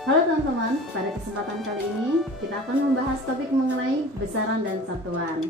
Halo teman-teman, pada kesempatan kali ini kita akan membahas topik mengenai besaran dan satuan.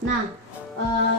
Nah,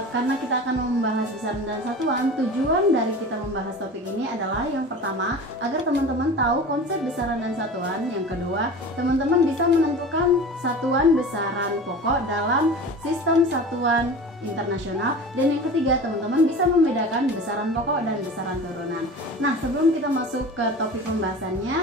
karena kita akan membahas besaran dan satuan, tujuan dari kita membahas topik ini adalah yang pertama, agar teman-teman tahu konsep besaran dan satuan. Yang kedua, teman-teman bisa menentukan satuan besaran pokok dalam sistem satuan internasional. Dan yang ketiga, teman-teman bisa membedakan besaran pokok dan besaran turunan. Nah, sebelum kita masuk ke topik pembahasannya,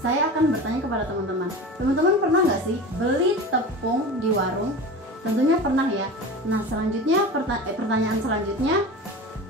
saya akan bertanya kepada teman-teman. Teman-teman pernah nggak sih beli tepung di warung? Tentunya pernah ya. Nah, selanjutnya pertanyaan selanjutnya,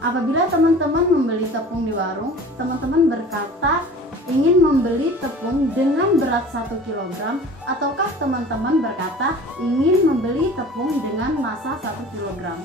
apabila teman-teman membeli tepung di warung, teman-teman berkata ingin membeli tepung dengan berat 1 kg, ataukah teman-teman berkata ingin membeli tepung dengan massa 1 kg?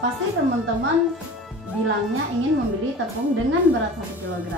Pasti teman-teman bilangnya ingin membeli tepung dengan berat 1 kg,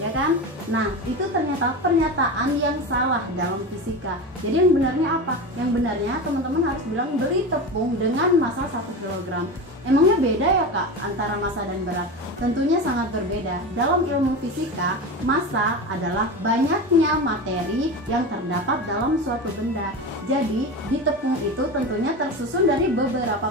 ya kan? Nah, itu ternyata pernyataan yang salah dalam fisika. Jadi yang benarnya apa? Yang benarnya teman-teman harus bilang beli tepung dengan massa 1 kg. Emangnya beda ya kak antara massa dan berat? Tentunya sangat berbeda. Dalam ilmu fisika, massa adalah banyaknya materi yang terdapat dalam suatu benda. Jadi di tepung itu tentunya tersusun dari beberapa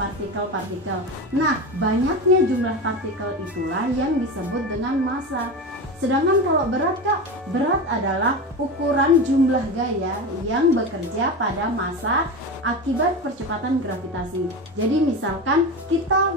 partikel-partikel. Nah, banyaknya jumlah partikel itulah yang disebut dengan massa. Sedangkan kalau berat kak, berat adalah ukuran jumlah gaya yang bekerja pada massa akibat percepatan gravitasi. Jadi misalkan kita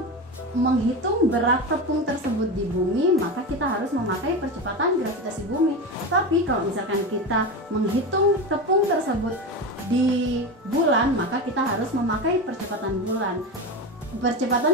menghitung berat tepung tersebut di bumi, maka kita harus memakai percepatan gravitasi bumi. Tapi kalau misalkan kita menghitung tepung tersebut di bulan, maka kita harus memakai percepatan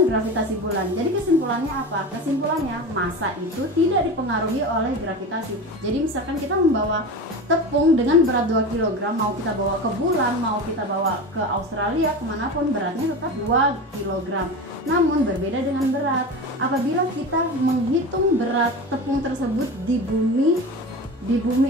gravitasi bulan. Jadi kesimpulannya apa? Kesimpulannya massa itu tidak dipengaruhi oleh gravitasi. Jadi misalkan kita membawa tepung dengan berat 2 kg, mau kita bawa ke bulan, mau kita bawa ke Australia, kemanapun beratnya tetap 2 kg. Namun berbeda dengan berat. Apabila kita menghitung berat tepung tersebut di bumi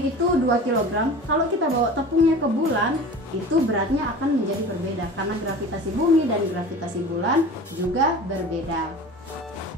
itu 2 kg, kalau kita bawa tepungnya ke bulan, itu beratnya akan menjadi berbeda karena gravitasi bumi dan gravitasi bulan juga berbeda.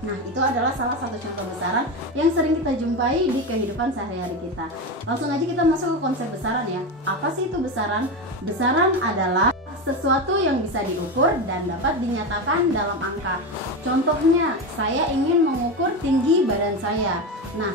Nah, itu adalah salah satu contoh besaran yang sering kita jumpai di kehidupan sehari-hari kita. Langsung aja kita masuk ke konsep besaran ya. Apa sih itu besaran? Besaran adalah sesuatu yang bisa diukur dan dapat dinyatakan dalam angka. Contohnya, saya ingin mengukur tinggi badan saya. Nah,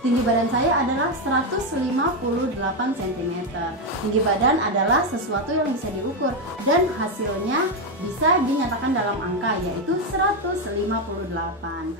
tinggi badan saya adalah 158 cm. Tinggi badan adalah sesuatu yang bisa diukur dan hasilnya bisa dinyatakan dalam angka, yaitu 158.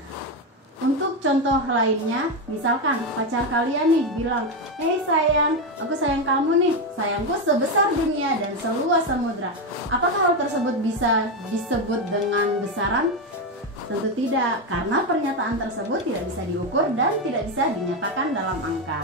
Untuk contoh lainnya, misalkan pacar kalian nih bilang, "Hei sayang, aku sayang kamu nih, sayangku sebesar dunia dan seluas samudra." Apakah hal tersebut bisa disebut dengan besaran? Tentu tidak, karena pernyataan tersebut tidak bisa diukur dan tidak bisa dinyatakan dalam angka.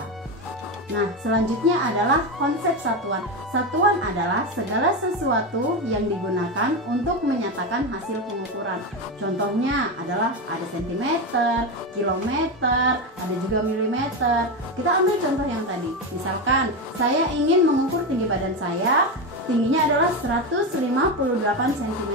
Nah, selanjutnya adalah konsep satuan. Satuan adalah segala sesuatu yang digunakan untuk menyatakan hasil pengukuran. Contohnya adalah ada sentimeter, kilometer, ada juga milimeter. Kita ambil contoh yang tadi. Misalkan saya ingin mengukur tinggi badan saya, tingginya adalah 158 cm.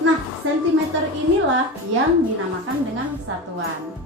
Nah, sentimeter inilah yang dinamakan dengan satuan.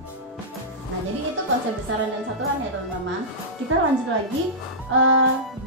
Nah, jadi itu konsep besaran dan satuan ya teman-teman. Kita lanjut lagi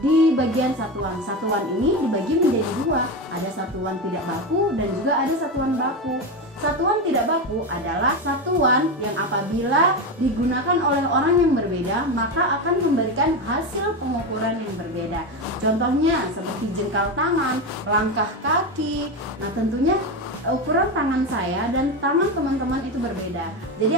di bagian satuan. Satuan ini dibagi menjadi dua. Ada satuan tidak baku dan juga ada satuan baku. Satuan tidak baku adalah satuan yang apabila digunakan oleh orang yang berbeda, maka akan memberikan hasil pengukuran yang berbeda. Contohnya seperti jengkal tangan, langkah kaki. Nah, tentunya ukuran tangan saya dan tangan teman-teman itu berbeda. Jadi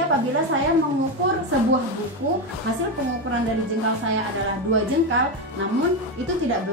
apabila saya mengukur sebuah buku, hasil pengukuran dari jengkal saya adalah 2 jengkal. Namun itu tidak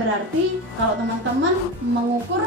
berarti kalau teman-teman mengukur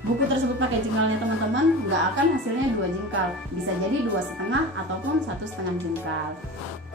buku tersebut pakai jengkalnya teman-teman, nggak akan hasilnya 2 jengkal. Bisa jadi 2,5 ataupun 1,5 jengkal.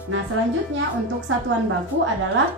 Nah, selanjutnya untuk satuan baku adalah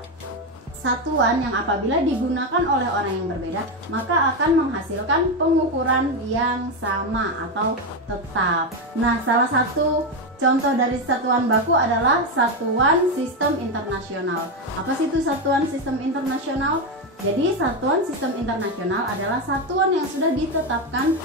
satuan yang apabila digunakan oleh orang yang berbeda, maka akan menghasilkan pengukuran yang sama atau tetap. Nah, salah satu contoh dari satuan baku adalah satuan sistem internasional. Apa sih itu satuan sistem internasional? Jadi satuan sistem internasional adalah satuan yang sudah ditetapkan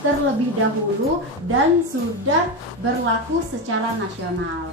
terlebih dahulu dan sudah berlaku secara nasional.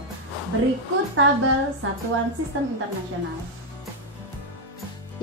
Berikut tabel satuan sistem internasional.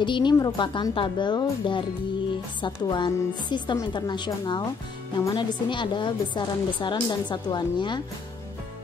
Jadi ini merupakan tabel dari satuan sistem internasional, yang mana di sini ada besaran-besaran dan satuannya.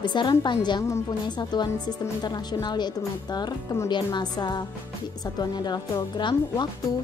Besaran panjang mempunyai satuan sistem internasional yaitu meter, kemudian massa satuannya adalah kilogram, waktu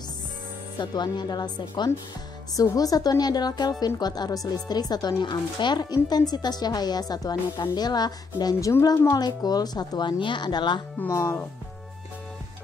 satuannya adalah sekon, suhu satuannya adalah Kelvin, kuat arus listrik satuannya ampere, intensitas cahaya satuannya kandela, dan jumlah molekul satuannya adalah mol.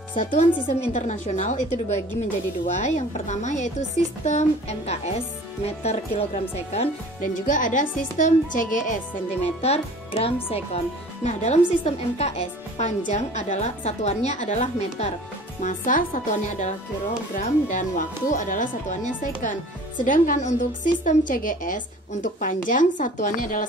Satuan sistem internasional itu dibagi menjadi dua. Yang pertama yaitu sistem MKS, meter kilogram sekon, dan juga ada sistem CGS, sentimeter gram sekon. Nah, dalam sistem MKS, panjang adalah satuannya adalah meter, massa satuannya adalah kilogram, dan waktu adalah satuannya sekon. Sedangkan untuk sistem CGS, untuk panjang satuannya adalah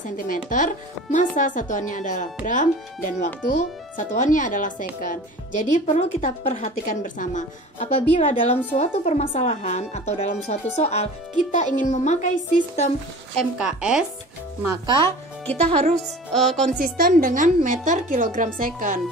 sentimeter, massa satuannya adalah gram, dan waktu satuannya adalah sekon. Jadi perlu kita perhatikan bersama, apabila dalam suatu permasalahan atau dalam suatu soal kita ingin memakai sistem MKS, maka kita harus konsisten dengan meter kilogram sekon.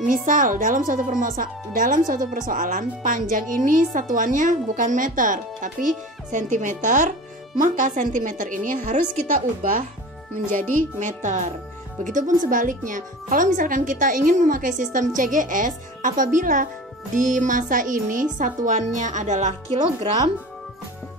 Misal dalam suatu persoalan panjang ini satuannya bukan meter tapi sentimeter, maka sentimeter ini harus kita ubah menjadi meter. Begitupun sebaliknya, kalau misalkan kita ingin memakai sistem CGS, apabila di massa ini satuannya adalah kilogram,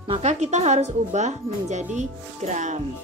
maka kita harus ubah menjadi gram.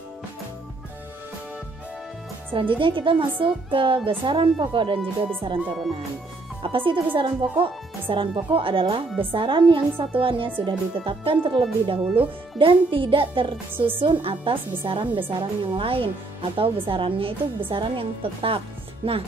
Selanjutnya kita masuk ke besaran pokok dan juga besaran turunan. Apa sih itu besaran pokok? Besaran pokok adalah besaran yang satuannya sudah ditetapkan terlebih dahulu dan tidak tersusun atas besaran-besaran yang lain, atau besarannya itu besaran yang tetap. Nah,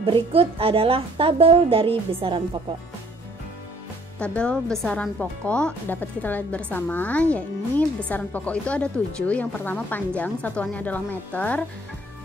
berikut adalah tabel dari besaran pokok. Tabel besaran pokok dapat kita lihat bersama, yaitu besaran pokok itu ada 7. Yang pertama panjang, satuannya adalah meter.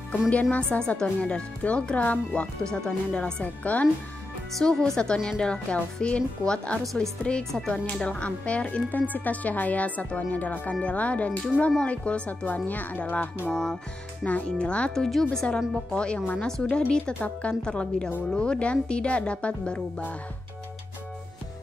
Kemudian massa satuannya adalah kilogram, waktu satuannya adalah sekon, suhu satuannya adalah Kelvin, kuat arus listrik satuannya adalah ampere, intensitas cahaya satuannya adalah kandela, dan jumlah molekul satuannya adalah mol. Nah, inilah 7 besaran pokok yang mana sudah ditetapkan terlebih dahulu dan tidak dapat berubah.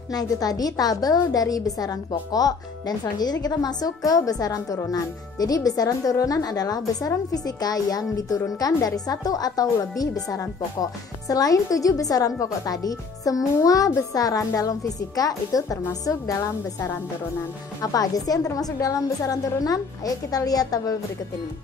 Nah, itu tadi tabel dari besaran pokok, dan selanjutnya kita masuk ke besaran turunan. Jadi besaran turunan adalah besaran fisika yang diturunkan dari satu atau lebih besaran pokok. Selain 7 besaran pokok tadi, semua besaran dalam fisika itu termasuk dalam besaran turunan. Apa aja sih yang termasuk dalam besaran turunan? Ayo kita lihat tabel berikut ini.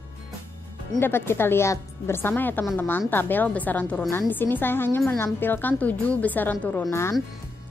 Ini dapat kita lihat bersama ya teman-teman, tabel besaran turunan. Di sini saya hanya menampilkan 7 besaran turunan.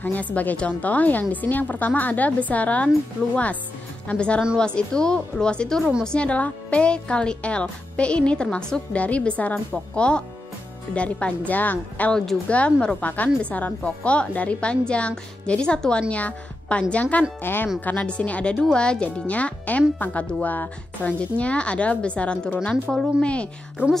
Hanya sebagai contoh, yang di sini yang pertama ada besaran luas. Nah, besaran luas itu rumusnya adalah P kali L. P ini termasuk dari besaran pokok dari panjang. L juga merupakan besaran pokok dari panjang. Jadi satuannya panjang kan M, karena di sini ada 2, jadinya M pangkat 2. Selanjutnya ada besaran turunan volume. Rumus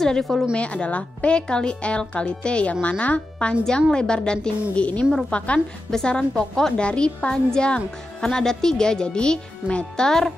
dari volume adalah P kali L kali T, yang mana panjang, lebar, dan tinggi ini merupakan besaran pokok dari panjang. Karena ada 3, jadi meter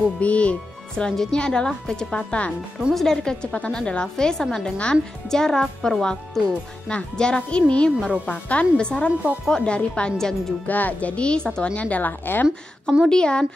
kubik. Selanjutnya adalah kecepatan. Rumus dari kecepatan adalah V sama dengan jarak per waktu. Nah, jarak ini merupakan besaran pokok dari panjang juga. Jadi satuannya adalah M. Kemudian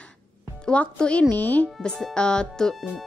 waktu ini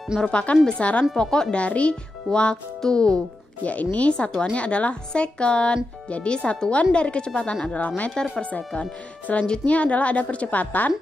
merupakan besaran pokok dari waktu. Ya, ini satuannya adalah second. Jadi satuan dari kecepatan adalah meter per second. Selanjutnya adalah ada percepatan.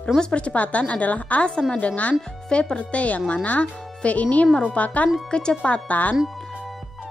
Rumus percepatan adalah A sama dengan V per T, yang mana V ini merupakan kecepatan,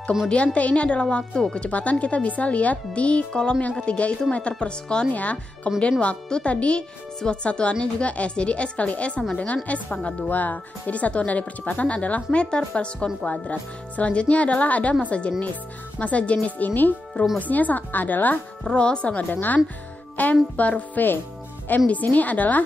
kemudian T ini adalah waktu. Kecepatan kita bisa lihat di kolom yang ketiga, itu meter per sekon ya. Kemudian waktu tadi satuannya juga S, jadi S kali S sama dengan S pangkat 2. Jadi satuan dari percepatan adalah meter per sekon kuadrat. Selanjutnya adalah ada massa jenis. Massa jenis ini rumusnya adalah Rho sama dengan M per V. M di sini adalah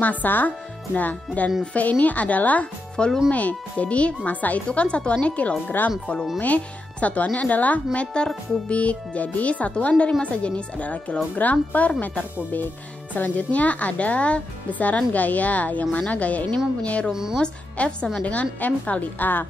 massa, nah, dan V ini adalah volume. Jadi massa itu kan satuannya kilogram, volume satuannya adalah meter kubik. Jadi satuan dari massa jenis adalah kilogram per meter kubik. Selanjutnya ada besaran gaya, yang mana gaya ini mempunyai rumus F sama dengan M kali A.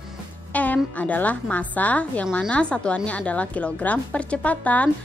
M adalah massa, yang mana satuannya adalah kilogram. Percepatan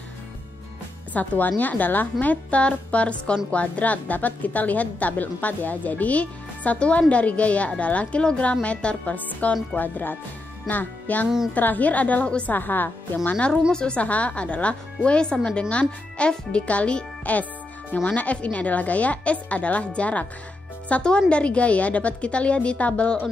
satuannya adalah meter per sekon kuadrat. Dapat kita lihat di tabel 4 ya. Jadi satuan dari gaya adalah kilogram meter per sekon kuadrat. Nah, yang terakhir adalah usaha, yang mana rumus usaha adalah W sama dengan F dikali S, yang mana F ini adalah gaya, S adalah jarak. Satuan dari gaya dapat kita lihat di tabel 6,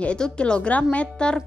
yaitu kilogram meter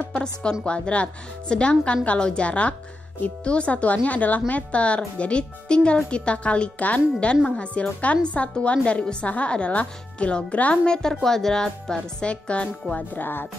per sekon kuadrat. Sedangkan kalau jarak itu satuannya adalah meter. Jadi tinggal kita kalikan dan menghasilkan satuan dari usaha adalah kilogram meter kuadrat per second kuadrat.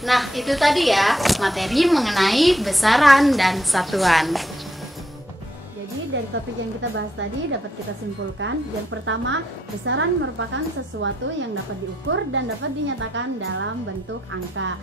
Nah, itu tadi ya materi mengenai besaran dan satuan. Jadi dari topik yang kita bahas tadi dapat kita simpulkan, yang pertama, besaran merupakan sesuatu yang dapat diukur dan dapat dinyatakan dalam bentuk angka.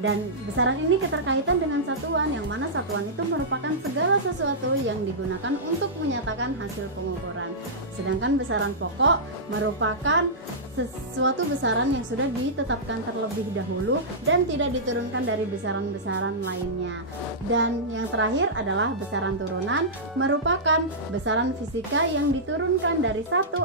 Dan besaran ini keterkaitan dengan satuan, yang mana satuan itu merupakan segala sesuatu yang digunakan untuk menyatakan hasil pengukuran. Sedangkan besaran pokok merupakan sesuatu besaran yang sudah ditetapkan terlebih dahulu dan tidak diturunkan dari besaran-besaran lainnya. Dan yang terakhir adalah besaran turunan, merupakan besaran fisika yang diturunkan dari satu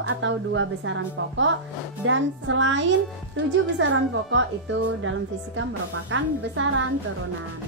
atau dua besaran pokok, dan selain 7 besaran pokok itu dalam fisika merupakan besaran turunan.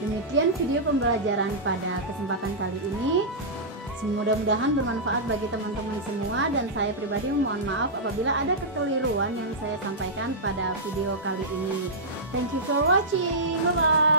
Demikian video pembelajaran pada kesempatan kali ini. Mudah-mudahan bermanfaat bagi teman-teman semua, dan saya pribadi mohon maaf apabila ada kekeliruan yang saya sampaikan pada video kali ini. Thank you for watching. Bye bye.